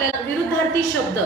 आपल्याला विरुद्धार्थी शब्द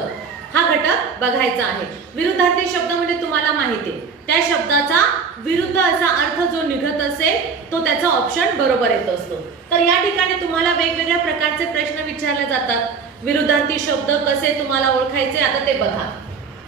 हा घटक बघायचा आहे। विरुद्धार्थी शब्द म्हणजे तुम्हाला माहिती आहे त्या शब्दाचा विरुद्ध असा अर्थ जो निघत असेल तो त्याचा ऑप्शन बरोबर येत असतो। तर या ठिकाणी तुम्हाला वेगवेगळ्या प्रकारचे प्रश्न विचारले जातात। विरुद्धार्थी शब्द कसे तुम्हाला ओळखायचे आता ते बघा।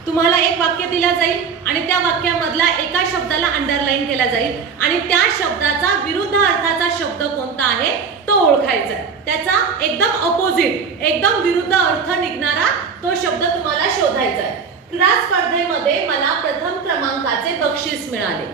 तुम्हाला एक वाक्य दिला जाईल आणि त्या वाक्यामधला एका शब्दाला अंडरलाइन केला जाईल आणि त्या शब्दाचा विरुद्ध अर्थाचा शब्द कोणता आहे तो ओळखायचा आहे। त्याचा एकदम अपोजिट एकदम विरुद्ध अर्थ निघणारा तो शब्द तुम्हाला शोधायचा आहे। क्रीडा स्पर्धेमध्ये मला प्रथम क्रमांकाचे बक्षीस मिळाले।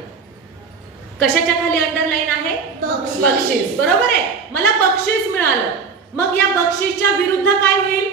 कशाच्या खाली अंडरलाइन आहे? बक्षीस। बरोबर आहे, मला बक्षीस मिळालं। मग या बक्षीसच्या विरुद्ध काय होईल?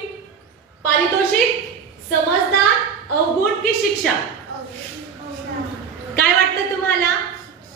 पारितोषिक, समजदार, अवगुण की शिक्षा? काय वाटतं तुम्हाला?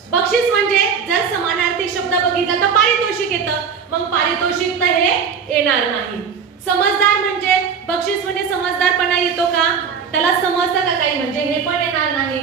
बक्षीस म्हणजे जर समानार्थी शब्द बघितला तर पारितोषिक येतं, मग पारितोषिक तर हे येणार नाही। समजदार म्हणजे बक्षीस म्हणजे समजदारपणा येतो का? त्याला समजतं का काही म्हणजे हे पण येणार नाही।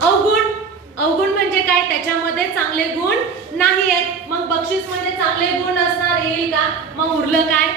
अवगुण, अवगुण म्हणजे काय? त्याच्यामध्ये चांगले गुण नाही आहेत, मग बक्षीस म्हणजे चांगले गुण असणार येईल का? मग उरलं काय?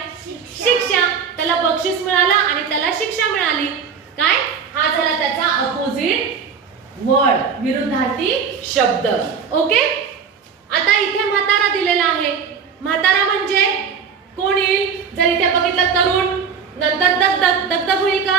शिक्षा। त्याला बक्षीस मिळालं आणि त्याला शिक्षा मिळाली। काय? हा झाला त्याचा अपोजिट वर्ड, विरुद्धार्थी शब्द। ओके, आता इथे म्हातारा दिलेला आहे। म्हातारा म्हणजे कोण येईल? जर इथे बघितलं तरुण, नंतर दगदग होईल का?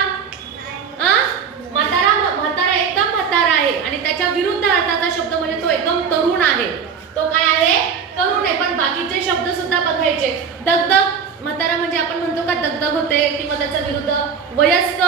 म्हातारा एकदम म्हातारा आहे आणि त्याच्या विरुद्ध अर्थाचा शब्द म्हणजे तो एकदम तरुण आहे। तो काय आहे? तरुण आहे। पण बाकीचे शब्द सुद्धा बघायचे। दगदग, म्हातारा म्हणजे आपण म्हणतो का दगदग होते, किंवा त्याचा विरुद्ध वयस्क,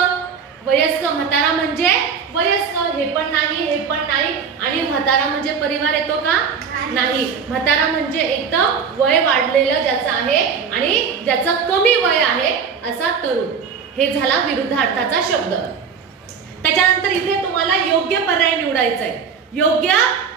वयस्क म्हातारा म्हणजे वयस्क, हे पण नाही हे पण नाही। आणि म्हातारा म्हणजे परिवार येतो का? नाही। म्हातारा म्हणजे एकदम वय वाढलेलं ज्याचं आहे आणि ज्याचं कमी वय आहे असा तरुण। हे झाला विरुद्ध अर्थाचा शब्द। त्याच्यानंतर इथे तुम्हाला योग्य पर्याय निवडायचा आहे। योग्य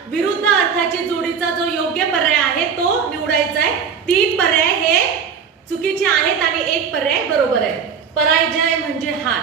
विरुद्ध अर्थाची जोडीचा जो योग्य पर्याय आहे तो निवडायचा आहे। 3 पर्याय हे चुकीचे आहेत आणि 1 पर्याय बरोबर आहे। पराजय म्हणजे हार,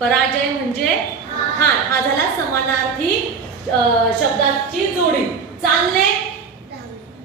पराजय म्हणजे हार, हा झाला समानार्थी शब्दाची जोडी। चालणे,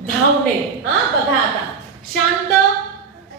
धावणे, बघा आता शांत,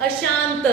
अशांत,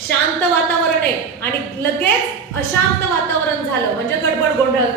शांत वातावरण आहे आणि लगेच अशांत वातावरण झालं म्हणजे गडबड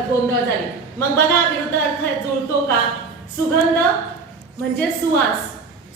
गोंधळ झाली। मग बघा विरुद्ध अर्थ जुळतो का? सुगंध म्हणजे सुवास,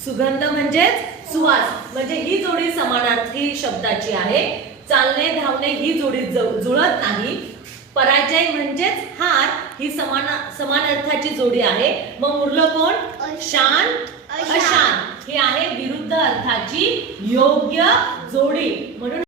सुगंध म्हणजे सुवास, म्हणजे ही जोडी समानार्थी शब्दाची आहे। चालणे, धावणे ही जोडी जुळत नाही। पराजय म्हणजेच हार ही समान अर्थाची जोडी आहे। मग उरलं कोण? शांत, अशांत ही आहे विरुद्ध अर्थाची योग्य जोडी। म्हणून